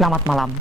Selamat malam.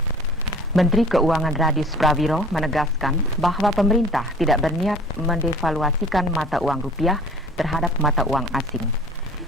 Menteri Keuangan Radius Prawiro menegaskan bahwa pemerintah tidak berniat mendevaluasikan mata uang rupiah terhadap mata uang asing.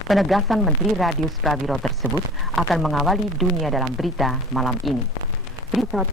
Penegasan Menteri Radius Prawiro tersebut akan mengawali dunia dalam berita malam ini. Berita